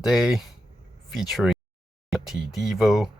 today featuring Bugatti Divo.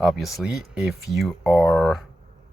Obviously, if you are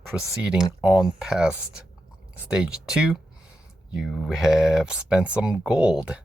proceeding on past stage 2, you have spent some gold.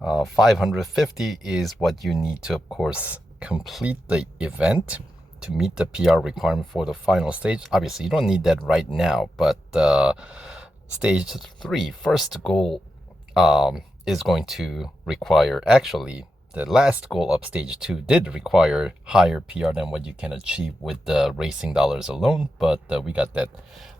550 is what you need to, of course, complete the event to meet the PR requirement for the final stage. Obviously, you don't need that right now, but stage 3, first goal is going to require, actually, the last goal of stage 2 did require higher PR than what you can achieve with the racing dollars alone, but we got that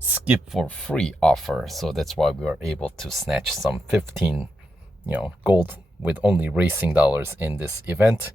skip for free offer, so that's why we were able to snatch some 15 gold with only racing dollars in this event.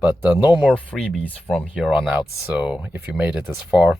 But no more freebies from here on out, so if you made it this far,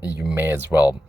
you may as well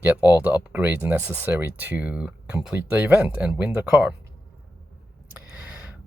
get all the upgrades necessary to complete the event and win the car.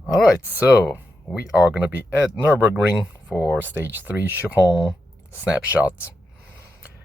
Alright, so we are going to be at Nürburgring for stage 3 Chiron Snapshots.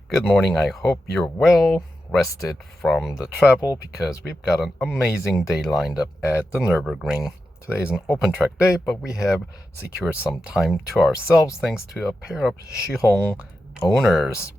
Good morning, I hope you're well rested from the travel, because we've got an amazing day lined up at the Nürburgring. Today is an open track day, but we have secured some time to ourselves thanks to a pair of Chiron owners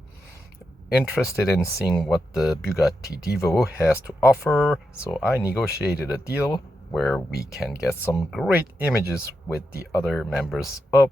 interested in seeing what the Bugatti Divo has to offer, so I negotiated a deal where we can get some great images with the other members of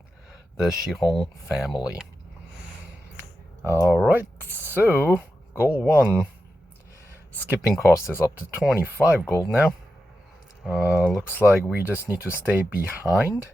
the Chiron family. Alright, so goal 1, skipping cost is up to 25 gold now. Looks like we just need to stay behind.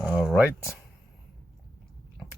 Alright.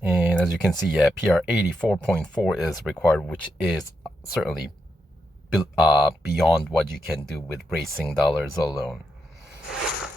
And as you can see, yeah, PR 84.4 is required, which is certainly beyond what you can do with racing dollars alone.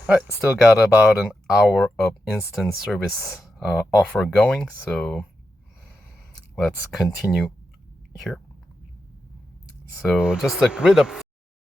Alright, still got about an hour of instant service offer going, so let's continue here. So just a grid up,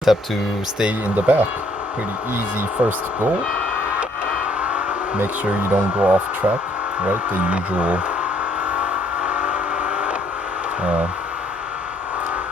have to stay in the back. Pretty easy first goal. Make sure you don't go off track, right? The usual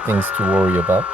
things to worry about.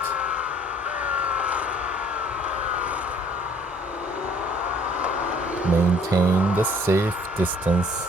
Maintain the safe distance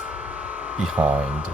behind.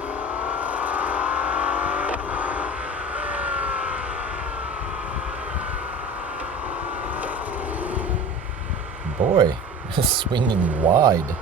Boy, swinging wide.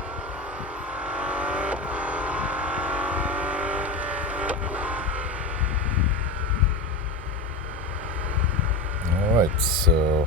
Alright, so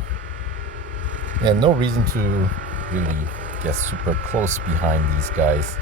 yeah, no reason to really get super close behind these guys.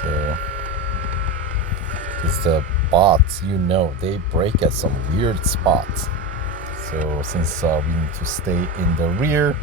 So, because the bots, they brake at some weird spots. So since we need to stay in the rear,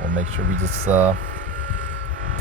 we'll make sure we just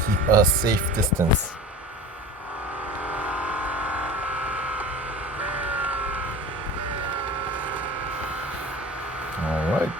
keep a safe distance. All right.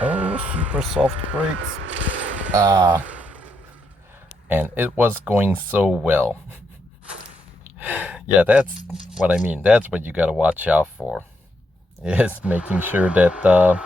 Oh, super soft brakes. And it was going so well. Yeah, that's what I mean. That's what you gotta watch out for, is making sure that the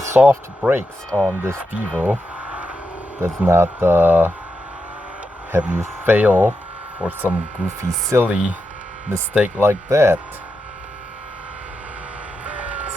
soft brakes on this Divo does not have you fail for some goofy, silly mistake like that.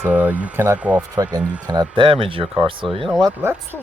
So you cannot go off track and you cannot damage your car. So you know what? Let's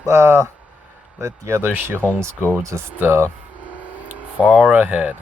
let the other Chirons go just far ahead.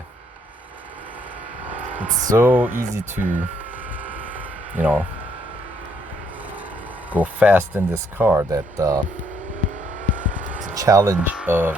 It's so easy to, go fast in this car that it's a challenge of,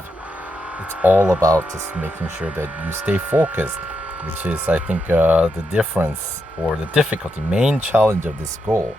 it's all about just making sure that you stay focused, which is, I think, the difference or the difficulty, main challenge of this goal.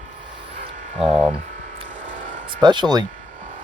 Especially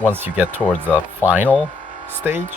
once you get towards the final stage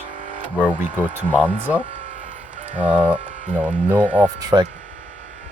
where we go to Monza. No off track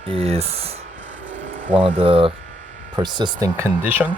is one of the persisting condition,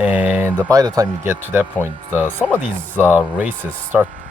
And by the time you get to that point, some of these races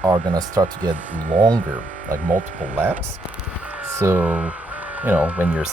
are gonna start to get longer, like multiple laps. So, you know, when you're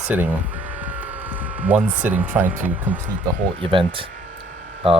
one sitting trying to complete the whole event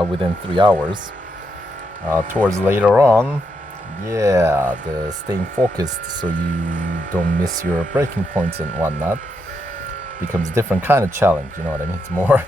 within 3 hours, towards later on, yeah, the staying focused so you don't miss your braking points and whatnot becomes a different kind of challenge. You know what I mean? It's more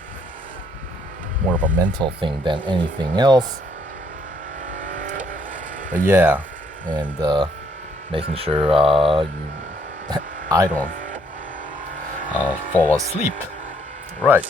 of a mental thing than anything else. But yeah, and making sure I don't fall asleep. Right.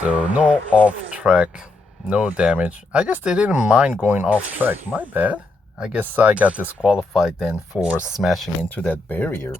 So no off track, no damage. I guess they didn't mind going off track. My bad. I guess I got disqualified then for smashing into that barrier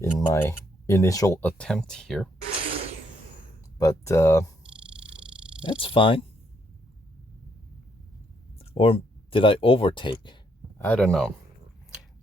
in my initial attempt here. But that's fine. Or did I overtake? I don't know.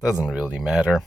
Doesn't really matter.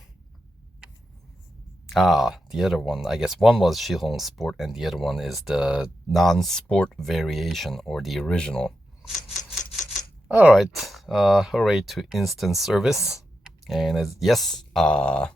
The other one, I guess one was Chiron Sport and the other one is the non-sport variation or the original. Alright, hooray to instant service. And yes, now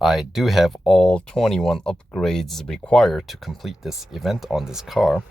I do have all 21 upgrades required to complete this event on this car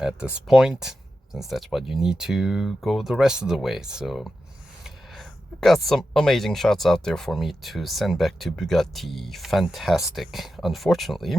at this point, since that's what you need to go the rest of the way. So we've got some amazing shots out there for me to send back to Bugatti. Fantastic. Unfortunately,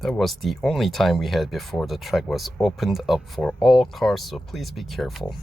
that was the only time we had before the track was opened up for all cars, so please be careful.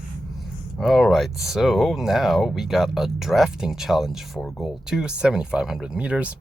Alright, so now we got a drafting challenge for goal 2, 7,500 meters,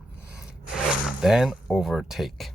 and then overtake.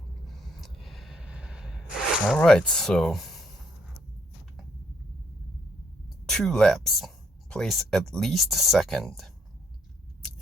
Alright, so 2 laps, place at least second,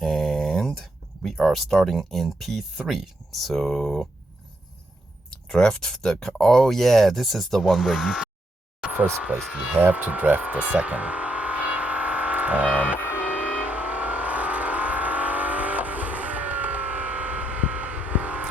and we are starting in P3. So draft the, oh yeah, this is the one where you first place, you have to draft the second.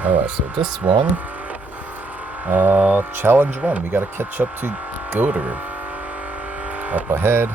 Alright, so this one, challenge 1, we gotta catch up to Goder. Up ahead.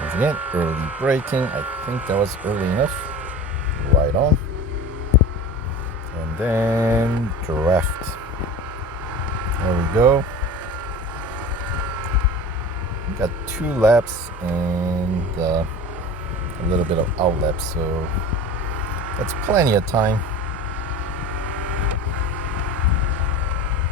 Once again, early braking. I think that was early enough. Right on. And then draft. There we go. We got 2 laps and a little bit of outlap, so that's plenty of time.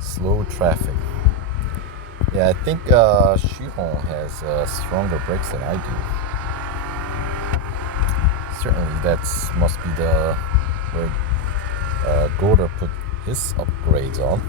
Slow traffic. Yeah, I think Chiron has stronger brakes than I do. Certainly, that must be where Goder put his upgrades on.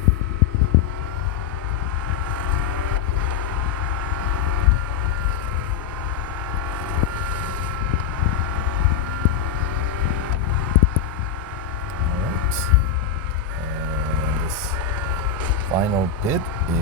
Final bit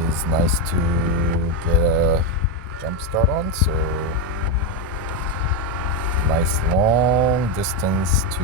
is nice to get a jump start on, so nice long distance to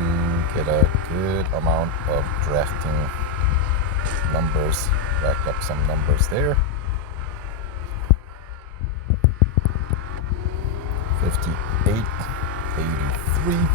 get a good amount of drafting numbers, rack up some numbers there. 58.83.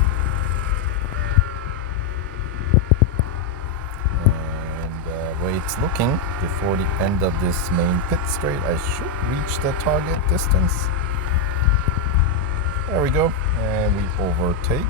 Way it's looking, before the end of this main pit straight, I should reach the target distance. There we go, and we overtake.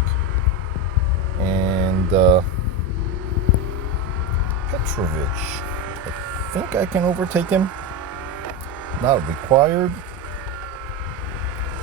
And Petrovich, I think I can overtake him. Not required,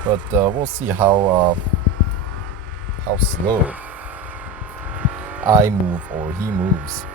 but we'll see how slow I move or he moves.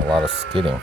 A lot of skidding.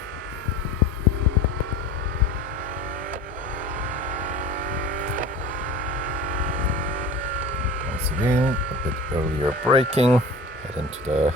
Once again, a bit earlier braking, head into the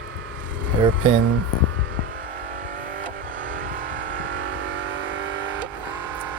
hairpin.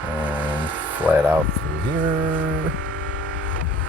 And flat out through here.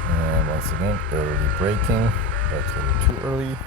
And once again, early braking. That's a little too early.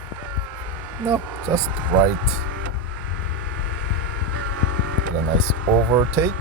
No, just right. Get a nice overtake.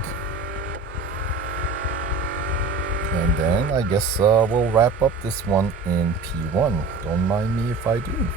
And then I guess we'll wrap up this one in P1. Don't mind me if I do.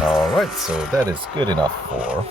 Alright, so that is good enough for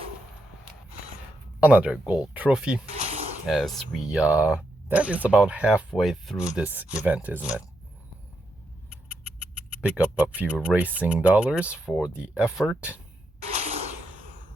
another gold trophy, as we that is about halfway through this event, isn't it? Pick up a few racing dollars for the effort,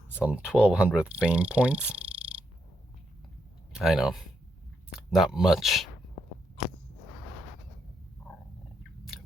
some 1200 fame points. I know, not much.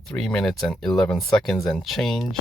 3 minutes and 11 seconds and change.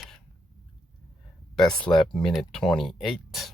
Best lap, minute 28.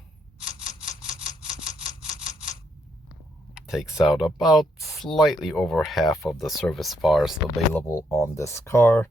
Takes out about slightly over half of the service bars available on this car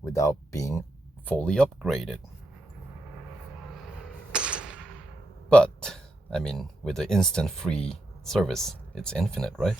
without being fully upgraded. But, I mean, with the instant free service, it's infinite, right?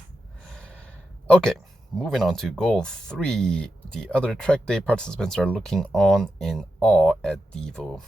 Okay, moving on to goal 3. The other track day participants are looking on in awe at Divo.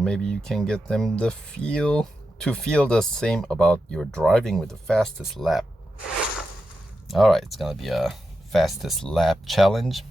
Maybe you can get them to feel the same about your driving with the fastest lap. Alright, it's gonna be a fastest lap challenge.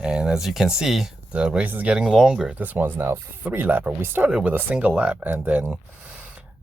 And as you can see, the race is getting longer. This one's now 3-lapper. We started with a single lap, and then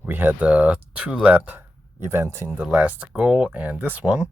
we had the 2-lap event in the last goal, and this one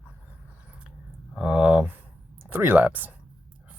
3 laps.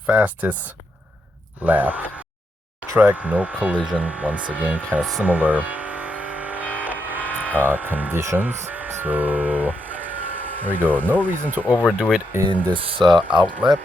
Fastest lap. Track, no collision. Once again, kind of similar conditions. So there we go. No reason to overdo it in this outlap.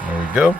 There we go.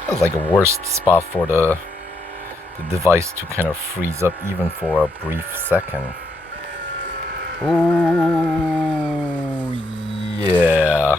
That was like a worst spot for the device to kind of freeze up even for a brief second. Ooh, yeah.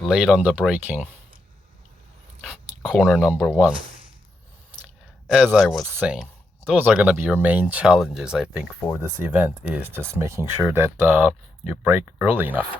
Late on the braking. Corner number 1. As I was saying, those are going to be your main challenges, I think, for this event, is just making sure that you brake early enough.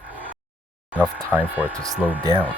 Enough time for it to slow down.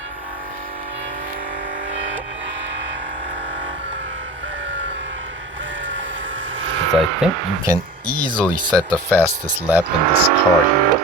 I think you can easily set the fastest lap in this car here.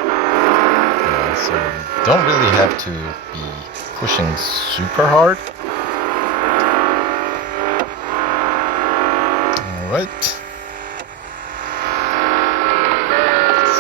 So you don't really have to be pushing super hard. Alright.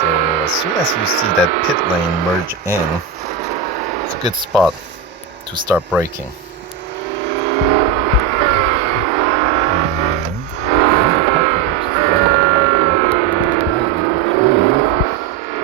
So as soon as you see that pit lane merge in, it's a good spot to start braking.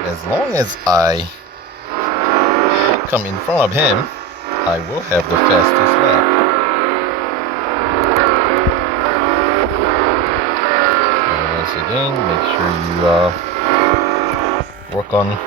As long as I come in front of him, I will have the fastest lap. And once again, make sure you work on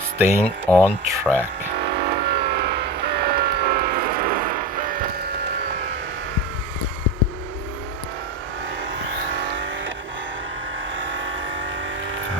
staying on track.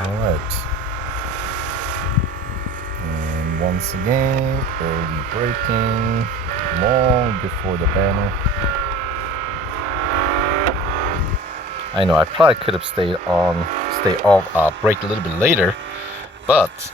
Alright. Once again, early braking, long before the banner. I know I probably could have stayed off, brake a little bit later, but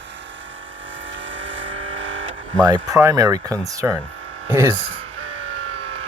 my primary concern is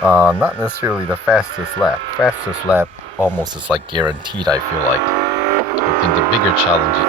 not necessarily the fastest lap. Fastest lap almost is like guaranteed, I feel like. I think the bigger challenge is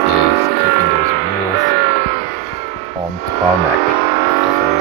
keeping those wheels on tarmac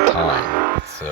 the whole time. So,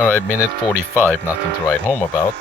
alright, minute 45, nothing to write home about.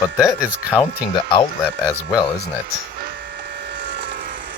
But that is counting the outlap as well, isn't it?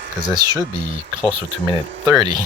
Because it should be closer to minute 30.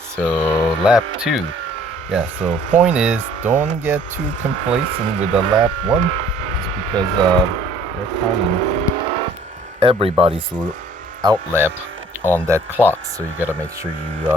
So, lap 2. Yeah, so point is, don't get too complacent with the lap 1. Just because they're counting everybody's outlap on that clock, so you gotta make sure you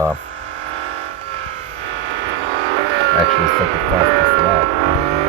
actually set the fastest lap,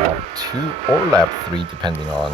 lap 2 or lap 3, depending on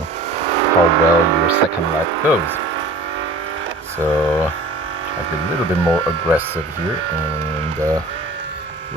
how well your second lap goes. So I've been a little bit more aggressive here, and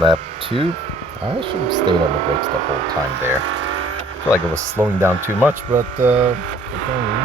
lap 2, I should have stayed on the brakes the whole time there. I feel like I was slowing down too much, but apparently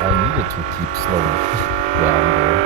I needed to keep slowing down there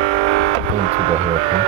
into the hairpin.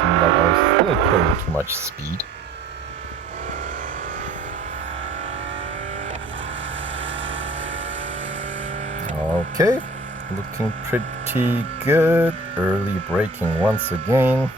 Seemed like I was still carrying too much speed. Okay, looking pretty good. Early braking once again.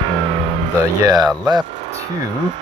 And yeah, lap 2.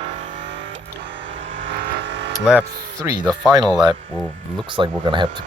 Lap 3, the final lap, looks like we're going to have to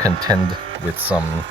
contend with some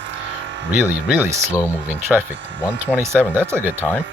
really slow moving traffic. 127, that's a good time.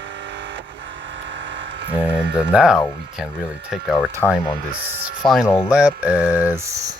And now we can really take our time on this final lap, as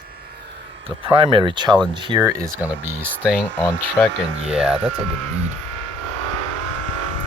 the primary challenge here is going to be staying on track. And yeah, that's a good lead.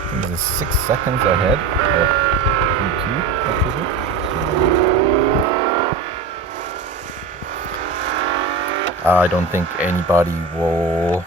I think it's 6 seconds ahead of P2. I don't think anybody will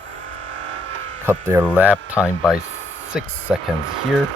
cut their lap time by 6 seconds here.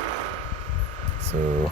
So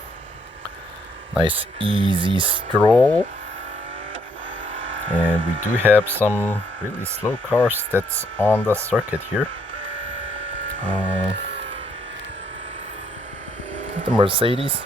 nice easy stroll. And we do have some really slow cars that's on the circuit here. The Mercedes,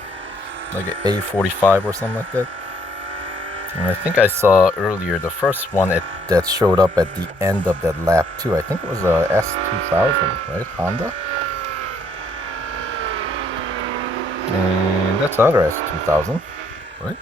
like an A45 or something like that. And I think I saw earlier the first one that showed up at the end of that lap too. I think it was a S2000, right? Honda. And that's another S2000, right?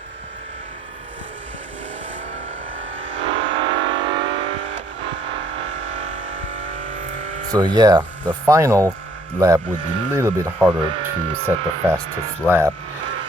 So yeah, the final lap would be a little bit harder to set the fastest lap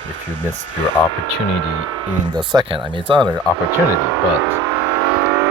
if you missed your opportunity in the second. I mean, it's another opportunity, but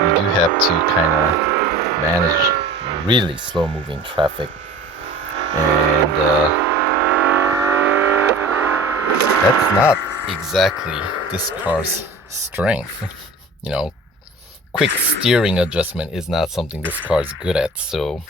you do have to kind of manage really slow moving traffic. And that's not exactly this car's strength. You know, quick steering adjustment is not something this car is good at. So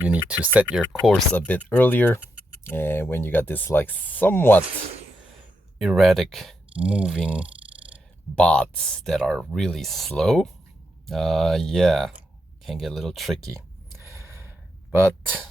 you need to set your course a bit earlier. And when you got this like somewhat erratic moving bots that are really slow, yeah, can get a little tricky. But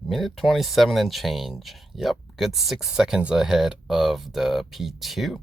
minute 27 and change. Yep, good 6 seconds ahead of the P2.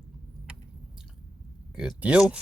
Good deal.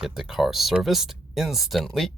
Get the car serviced instantly,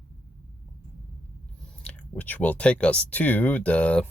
which will take us to the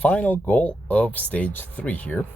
final goal of stage 3 here.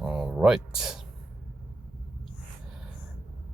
All right.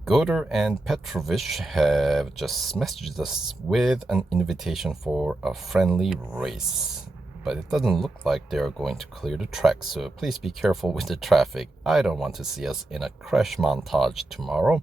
Goder and Petrovich have just messaged us with an invitation for a friendly race, but it doesn't look like they're going to clear the track, so please be careful with the traffic. I don't want to see us in a crash montage tomorrow,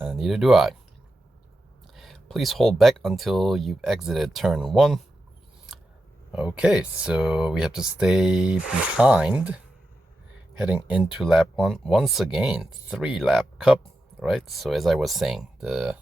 and neither do I. Please hold back until you've exited turn 1. Okay, so we have to stay behind heading into lap 1. Once again, 3-lap cup, right? So as I was saying, the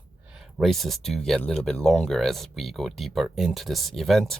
races do get a little bit longer as we go deeper into this event.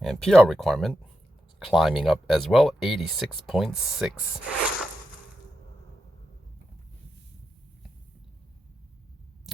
And PR requirement climbing up as well, 86.6.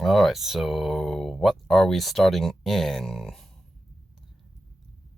All right, so what are we starting in?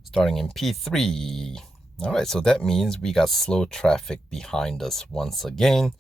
Starting in P3. All right, so that means we got slow traffic behind us once again.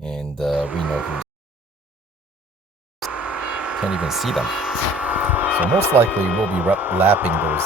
And we know who can't even see them. So most likely we'll be lapping those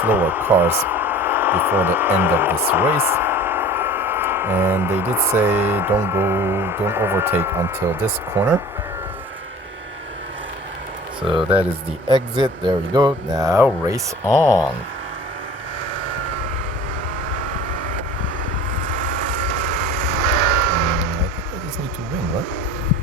slower cars before the end of this race. And they did say don't overtake until this corner. So that is the exit. There we go. Now race on.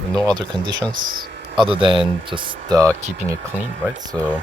no other conditions other than just keeping it clean, right? So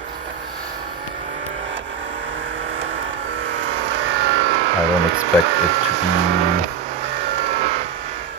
I don't expect it to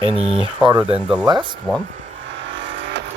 be any harder than the last one,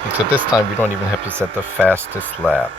except this time we don't even have to set the fastest lap.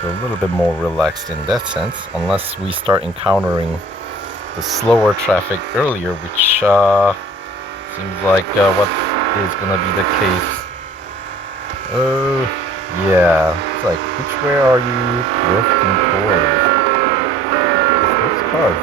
So a little bit more relaxed in that sense, unless we start encountering the slower traffic earlier, which seems like what is gonna be the case. Oh yeah, it's like, which way are you drifting towards? Those cars,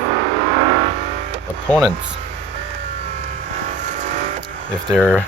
opponents, if they're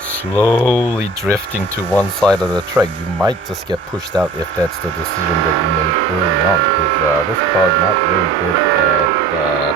slowly drifting to one side of the track, you might just get pushed out if that's the decision that you made early on, because this car is not very good at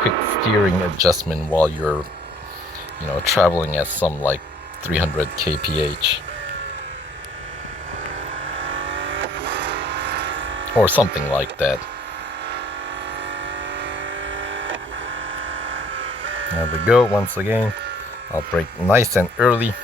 quick steering adjustment while you're, you know, traveling at some like 300 kph or something like that. There we go. Once again, I'll brake nice and early,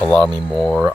allow me more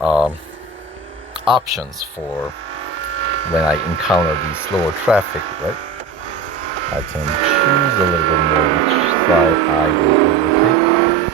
options for when I encounter the slower traffic, right? I can choose a little bit more which side I will overtake.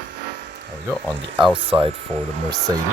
There we go, on the outside for the Mercedes.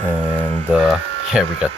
And yeah, we got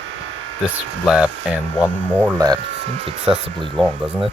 this lap and one more lap. Seems excessively long, doesn't it?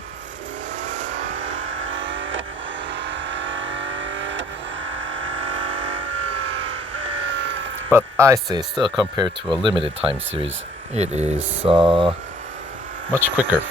But I say, still, compared to a limited time series, it is much quicker,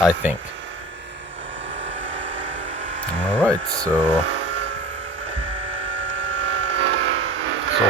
I think. Alright, so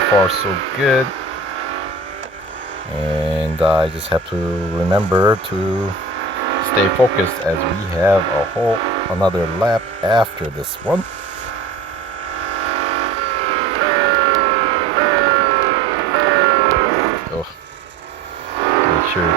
far so good. And I just have to remember to stay focused as we have another lap after this one. So make sure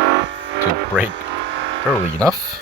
to brake early enough.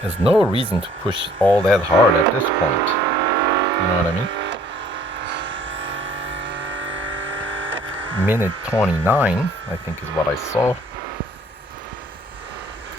There's no reason to push all that hard at this point. You know what I mean? Minute 29, I think is what I saw.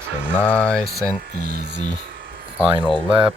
So nice and easy final lap.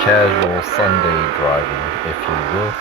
Casual Sunday driving, if you will.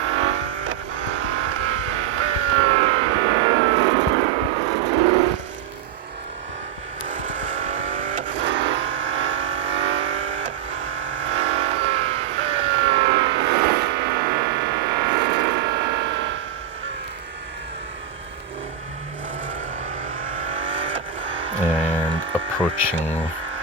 And approaching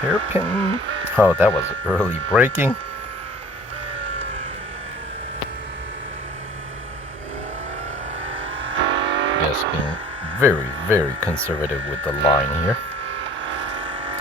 hairpin. Oh, that was early braking. Yes, being very, very conservative with the line here.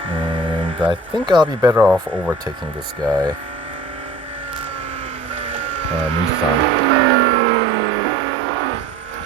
And I think I'll be better off overtaking this guy. Nissan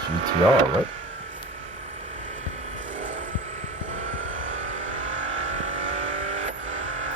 GTR, right?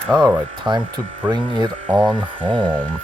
Alright, time to bring it on home.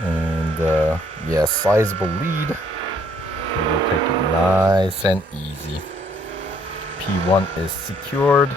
And yeah, sizable lead. We'll take it nice and easy. P1 is secured,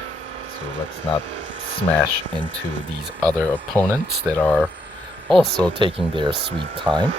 so let's not smash into these other opponents that are also taking their sweet time.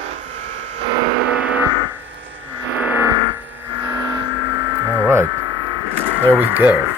Alright, there we go.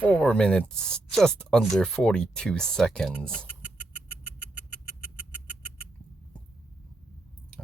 Four minutes, just under 42 seconds.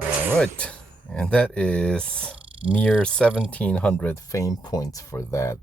Alright, and that is mere 1700 fame points for that.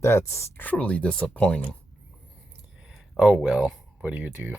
That's truly disappointing. Oh well, what do you do?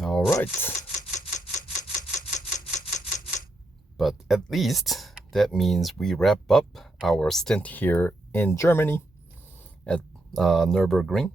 Alright. But at least that means we wrap up our stint here in Germany at Nürburgring.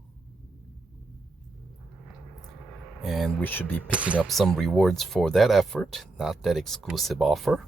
and we should be picking up some rewards for that effort, not that exclusive offer,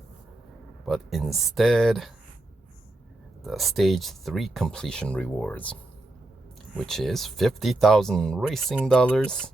but instead the stage 3 completion rewards, which is 50,000 racing dollars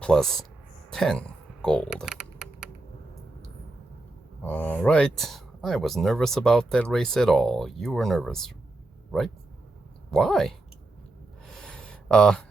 plus 10 gold. All right, I was nervous about that race at all. You were nervous, right? Why?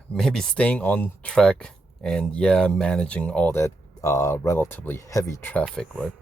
Maybe staying on track and managing all that relatively heavy traffic, right?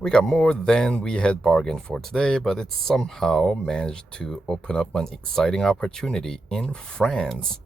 We got more than we had bargained for today, but it somehow managed to open up an exciting opportunity in France.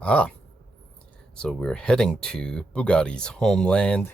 So we're heading to Bugatti's homeland,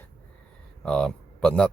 but not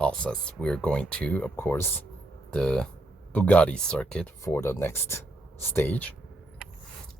Alsace. We're going to, of course, the Bugatti circuit for the next stage.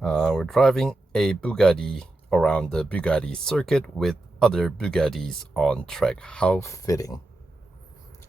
We're driving a Bugatti around the Bugatti circuit with other Bugattis on track. How fitting.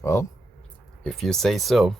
Well, if you say so.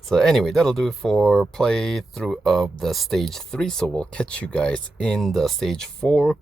So anyway, that'll do it for playthrough of the stage 3. So we'll catch you guys in the stage 4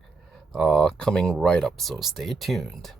coming right up. So stay tuned.